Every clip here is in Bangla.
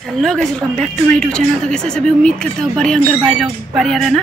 Hello guys, welcome back to my YouTube channel. तो कैसे सभी उम्मीद करता हूँ बढ़िया बढ़िया रहना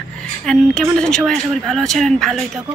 एंड केमन आছেন সবাই, আশা করি ভালো আছেন এন্ড ভালোই থাকো।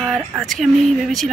আর আজকে আমি ভেবেছি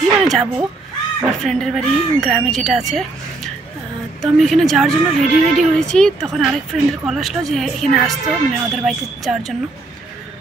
কি মানে যাব আমার ফ্রেন্ডের বাড়ি গ্রামে যেটা আছে। তো আমি এখানে যাওয়ার জন্য রেডি হয়েছি, তখন আরেক ফ্রেন্ডের কল আসলো যে এখানে আসতো মানে ওদের বাড়িতে যাওয়ার জন্য।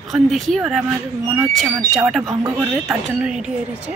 এখন দেখি ওরা আমার মনে হচ্ছে আমার যাওয়াটা ভঙ্গ করবে, তার জন্য রেডি হয়ে রয়েছে।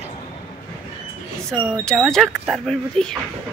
সো যাওয়া যাক তারপরে বলি।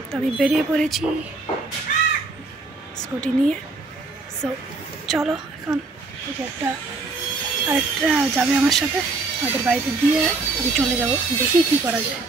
তো আমি বেরিয়ে পড়েছি স্কুটি নিয়ে। সো চলো এখন আরেকটা যাবে আমার সাথে, ওদের বাড়িতে দিয়ে আমি চলে যাব, দেখি কি করা যায়।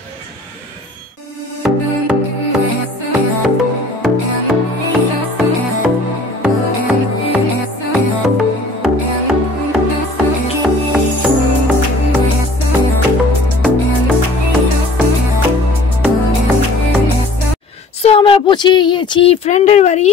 সো আমরা পৌঁছে গিয়েছি ফ্রেন্ডের বাড়ি,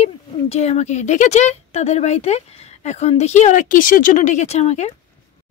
যে আমাকে ডেকেছে তাদের বাড়িতে। এখন দেখি ওরা কিসের জন্য ডেকেছে আমাকে।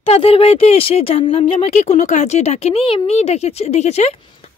তাদের বাড়িতে এসে জানলাম যে আমাকে কোনো কাজে ডাকেনি, এমনি ডেকেছে।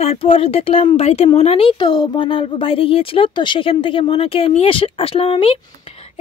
তারপর দেখলাম বাড়িতে মনা নেই, তো মনা অল্প বাইরে গিয়েছিল, তো সেখান থেকে মনাকে নিয়ে আসলাম আমি।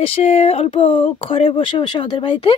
এসে অল্প ঘরে বসে বসে ওদের বাড়িতে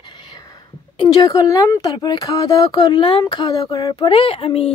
এনজয় করলাম। তারপরে খাওয়া দাওয়া করলাম। খাওয়া দাওয়া করার পরে আমি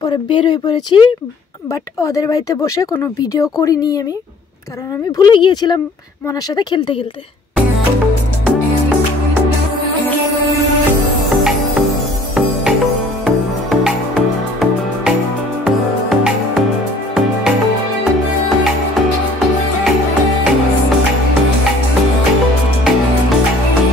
পরে বের হয়ে পড়েছি, বাট ওদের বাড়িতে বসে কোনো ভিডিও করিনি আমি, কারণ আমি ভুলে গিয়েছিলাম মনার সাথে খেলতে খেলতে।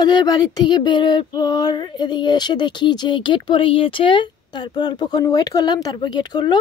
ওদের বাড়ির থেকে বেরোর পর এদিকে এসে দেখি যে গেট পড়ে গিয়েছে। তারপর অল্পক্ষণ ওয়েট করলাম, তারপর গেট করলো।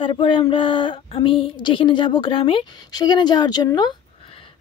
তারপরে আমি যেখানে যাব গ্রামে, সেখানে যাওয়ার জন্য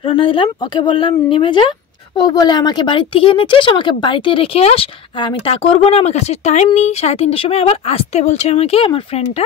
রওনা দিলাম। ওকে বললাম নেমে যা, ও বলে আমাকে বাড়ির থেকে এনেছিস, আমাকে বাড়িতে রেখে আস। আর আমি তা করবো না, আমার কাছে টাইম নেই। 3:30টার সময় আবার আসতে বলছে আমাকে, আমার ফ্রেন্ডটা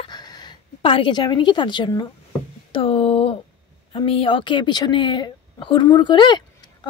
পার্কে যাবে নাকি তার জন্য। তো আমি ওকে পিছনে হুড়মুড় করে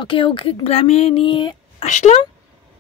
ওকে গ্রামে নিয়ে আসলাম।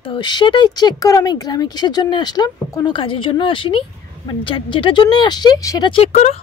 তো সেটাই চেক করো, আমি গ্রামে কিসের জন্য আসলাম, কোনো কাজের জন্য আসিনি, মানে যেটার জন্যই আসছি সেটা চেক করো।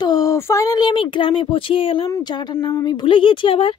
তো ফাইনালি আমি গ্রামে পৌঁছিয়ে গেলাম, জায়গাটার নাম আমি ভুলে গিয়েছি। আবার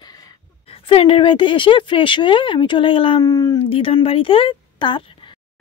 ফ্রেন্ডের বাড়িতে এসে ফ্রেশ হয়ে আমি চলে গেলাম দিদন বাড়িতে। তার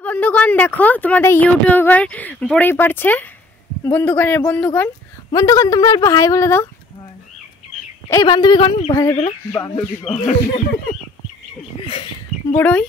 বন্ধুগণ দেখো, তোমাদের ইউটিউবার বড়ই পারছে। বন্ধুগণ তোমরা অল্প হাই বলে দাও। এই বান্ধবীগণ হাই বলো। বড়ই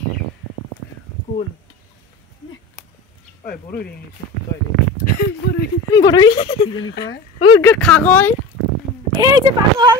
খাগল, এই যে পাগল।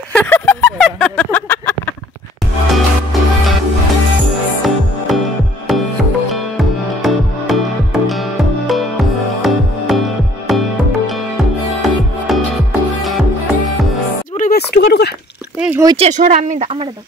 হয়েছে সর, আমি আমার দাও।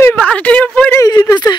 ওই বালতি পড়ে যেতেছে,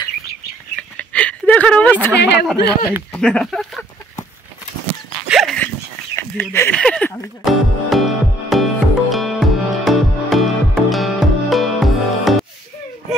দেখার অবস্থা।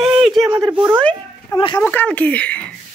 এই যে আমাদের বড়ই, আমরা খাবো কালকে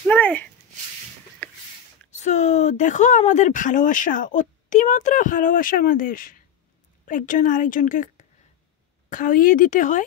না রে। সো দেখো আমাদের ভালোবাসা, অতিমাত্রা ভালোবাসা আমাদের, একজন আরেকজনকে খাইয়ে দিতে হয়।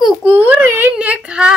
কুকুর খা,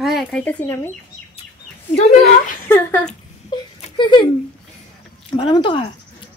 হ্যাঁ খাইতেছি না আমি, ভালো মতো খা,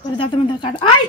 করে দাঁতের মধ্যে কাট। আই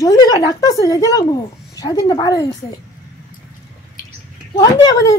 জলদি কর, ডাক্তারছে যেতে লাগবো, 3:30 পার হয়ে গেছে।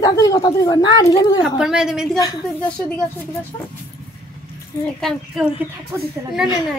তাড়াতাড়ি কর না, ঢিলামি করে না,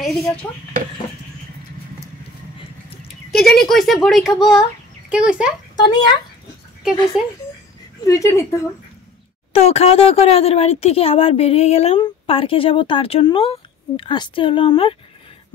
এদিকে আসো। কে জানি কইছে বড়ই খাবো, কে কইছে? কে কইছে দুইজনই তো। তো খাওয়া দাওয়া করে ওদের বাড়ির থেকে আবার বেরিয়ে গেলাম পার্কে যাব, তার জন্য আসতে হলো আমার,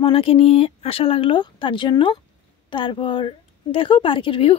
মনাকে নিয়ে আসা লাগলো তার জন্য। তারপর দেখো পার্কের ভিউ।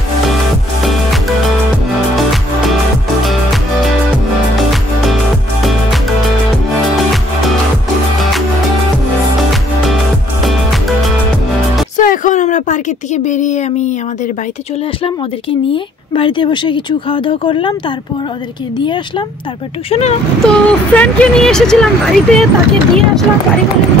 এখন আমরা পার্কের থেকে বেরিয়ে আমি আমাদের বাড়িতে চলে আসলাম ওদেরকে নিয়ে। বাড়িতে বসে কিছু খাওয়া দাওয়া করলাম, তারপর ওদেরকে দিয়ে আসলাম, তারপর টিউশন এলাম। তো ফ্রেন্ডকে নিয়ে এসেছিলাম বাড়িতে, তাকে দিয়ে আসলাম বাড়ি পর্যন্ত।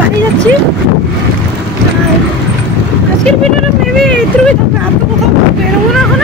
বাড়ি যাচ্ছি। আর আজকের ভিডিওটা মেবি এইটুকুই থাকবে, আর তো কোথাও বেরোবো না এখন।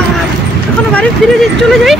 আর এখনো বাড়ি ফিরে চলে যাই,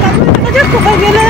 তারপর দেখা যাক কোথাও গেলে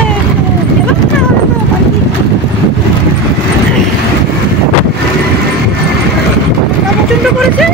গেলাম, তাহলে তো বাড়ি প্রচন্ড করেছে।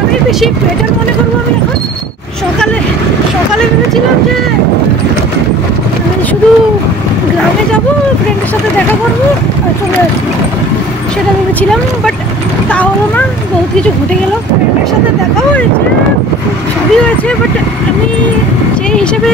আমি বেশি বেটার মনে করবো আমি এখন। সকালে ভেবেছিলাম যে আমি শুধু গ্রামে যাব, ফ্রেন্ডের সাথে দেখা করবো আর চলে আসবো, সেটা ভেবেছিলাম। বাট তা হলো না, বহুত কিছু ঘটে গেল। ফ্রেন্ডের সাথে দেখাও হয়েছে, সবই হয়েছে, বাট আমি যে হিসেবে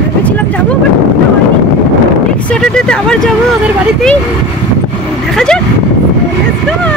ভেবেছিলাম যাবো, বাট হয়নি। নেক্সট স্যাটারডেতে আবার যাবো ওদের বাড়িতেই, দেখা যাক।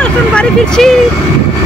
এখন বাড়ি ফিরছি,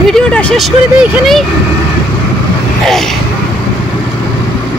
ভিডিওটা শেষ করে দিই এখানেই।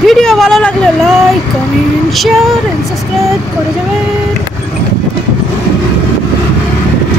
ভিডিও ভালো লাগলে like, comment, share and subscribe করে যাবেন।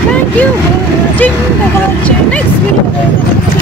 Thank you for watching. দেখা হচ্ছে নেক্সট ভিডিওতে।